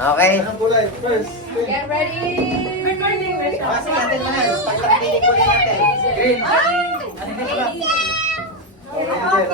Okay. Anong kulay? First. Get ready! Good morning, Kasi natin mahal. Pagkakabili ko rin natin. Green.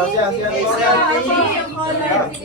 Siya.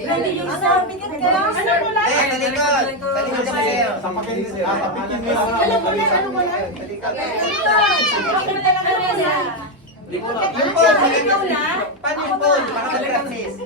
Ready yung isa. Bigat ka lang. Ano mo lang? Talikod. Talikod sa sa'yo. Tapakin niyo. Tapakin niyo. Alam mo na, ano mo na? Talikod. Ano na lang ano na? Yung phone. Ikaw na? Paano yung phone? Baka mag-practice.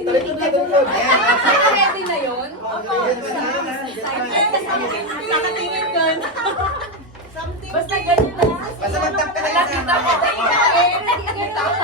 Talikod na, talikod. Ayan. Ready na yun? Nakatingin doon. Basta ganyan na. Basta mag-tap ka na lang. Nakita mo. Nakita mo.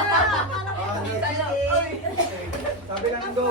Sabi lang ang go.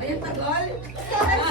Ayun, tagol.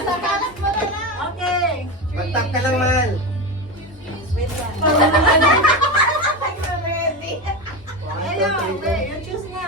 Nakalat mo na lang. Okay. Mag-tap ka lang, mahal. Wait lang. Ready. Ayun, yung choose nga.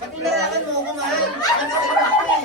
Ba't inarakan mo ako, mahal? Ano sa labas ko eh?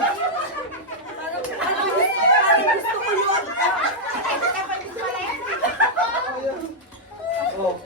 Oh.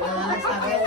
Wala sa akin.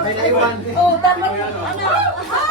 May naiwan. Oh, dapat ano?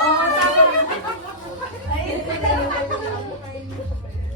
Oh, dapat.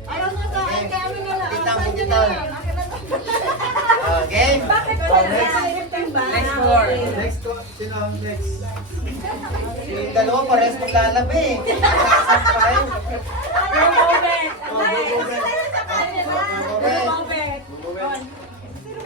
Ayaw na sa akin, kaya mo na lang. Titang mo dito. Game. Bakit wala na? Next floor. Next to, sino ang next? Yung dalawa pares maglalabi eh. Sasampay.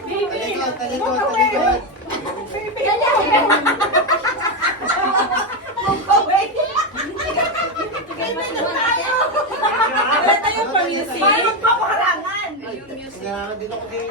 Talikod, talikod, talikod. Kailangan din ako kayo.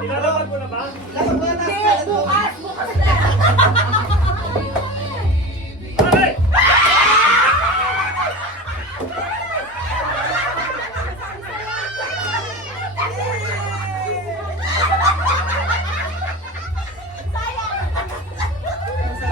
Ilalabag mo na ba? Lapag mo na. Bukas na.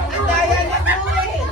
Ang daya niya po eh.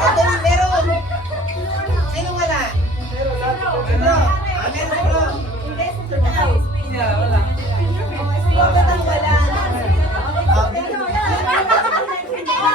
Ito, meron. Sino wala? Meron. Ah, meron si bro. Ah,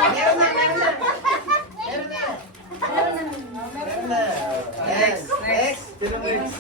meron na, meron na. Meron na. Meron na. Yes. Next. Sino next?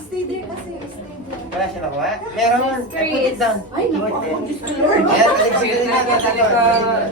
Stay there kasi. Stay there. Wala siya nakuha? Meron. Put it down. Ay, naku. Ayan, talikod na. Talikod.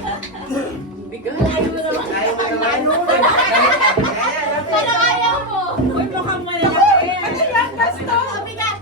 Bigat. Ayaw mo naman. Ayaw mo naman. Ayan. Parang ayaw mo. Uy, mukhang malaki. Ano yan? Basta. Bigat.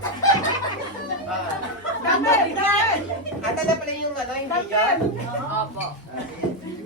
Bigat. Ata na pala yung ano, yung bigat. Opo.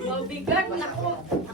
Mabigat. Naku.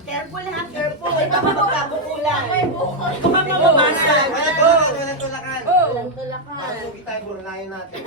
Careful ha, careful. Ay, baka magkabukulan. Ay, bukol. Baka mamamasa. Walang tulakan. Walang tulakan. Sugi tayo, burlayan natin.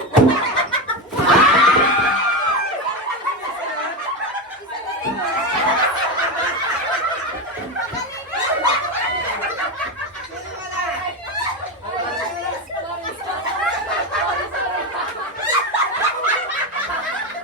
Sino wala?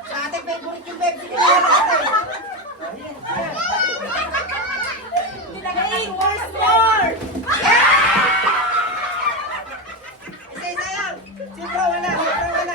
Sa ating favorite yung Pepsi. Hey, where's more? Isa-isa yan. Siyempre wala. Siyempre wala.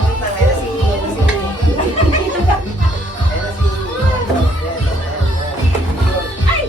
wait lang. Ayan na si Ayan na si Ay!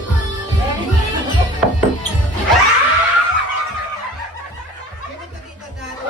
Ganito dito dati.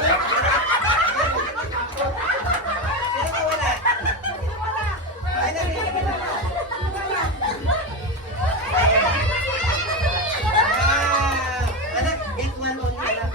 Sino ka wala? Ayan na si anak, 8-1 only, anak.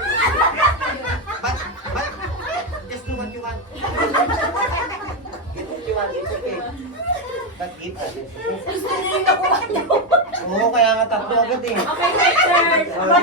But, just do what you want. Get what you want, it's okay. But give us. Gusto niyo yung nakuha niyo. Oo, kaya nga tatlo agad eh. Okay, next turn. Sobra,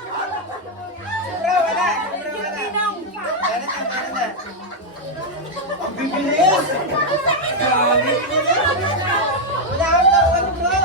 wala. Sobra, wala. Meron na, meron na. Ang bibilis! Wala akong nakuha ni bro.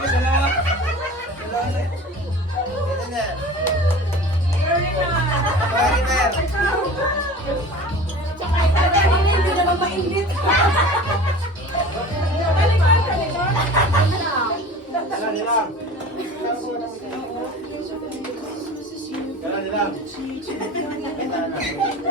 Ito na. Marimer. Hindi naman mainit.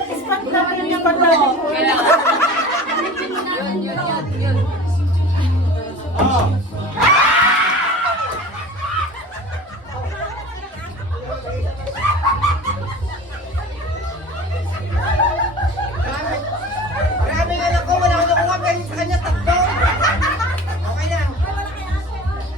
Ispat naman yung pato. Marami nga lang ko, wala akong nakuha, pero sa kanya tatlo. Okay na.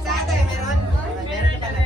Sa ate, meron? Meron ka na.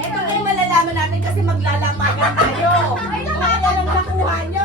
Ito kayo malalaman natin kasi maglalamagan tayo. Ay, nakaya lang nakuha nyo.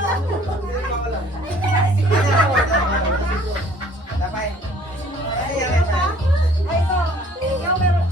Tapay. Ano yan? Ay, ito. Ikaw meron.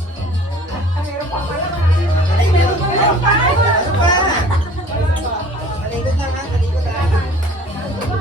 Meron pa pala. Ay, meron pa. Meron pa. Ano pa? Talikod lang ha, talikod ha. Talikod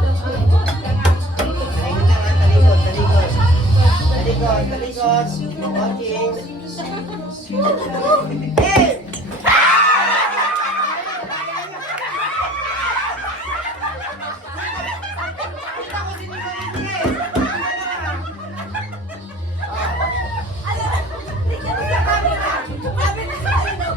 lang ha, talikod, talikod. Talikod, talikod. Okay. Hey!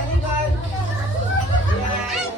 Talikod. Yan.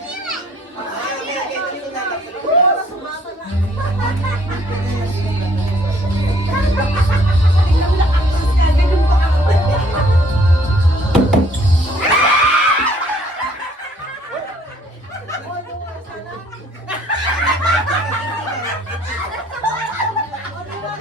Okay, okay, talikod na, talikod.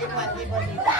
Keep on, keep on, keep on.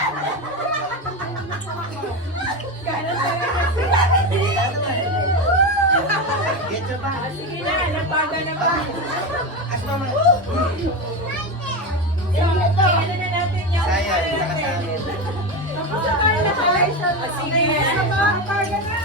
Get your back. Sige na, napaga na pa. As mama. Ano na natin yung... Sayang, saka sa amin. Sige na. Napaga na.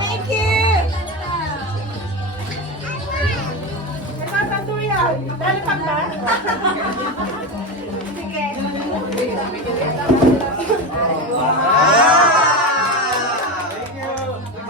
Thank you. Nagtatando yan. Dali pag na. Sige. Thank you.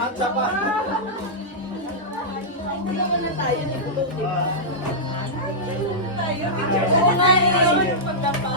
Matcha pa. Na tayo ni Kulog, di ba? Tayo, picture ko na yun.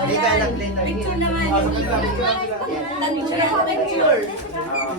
Dito anak, dito. Picture naman. Picture lang sila. Picture. Ah,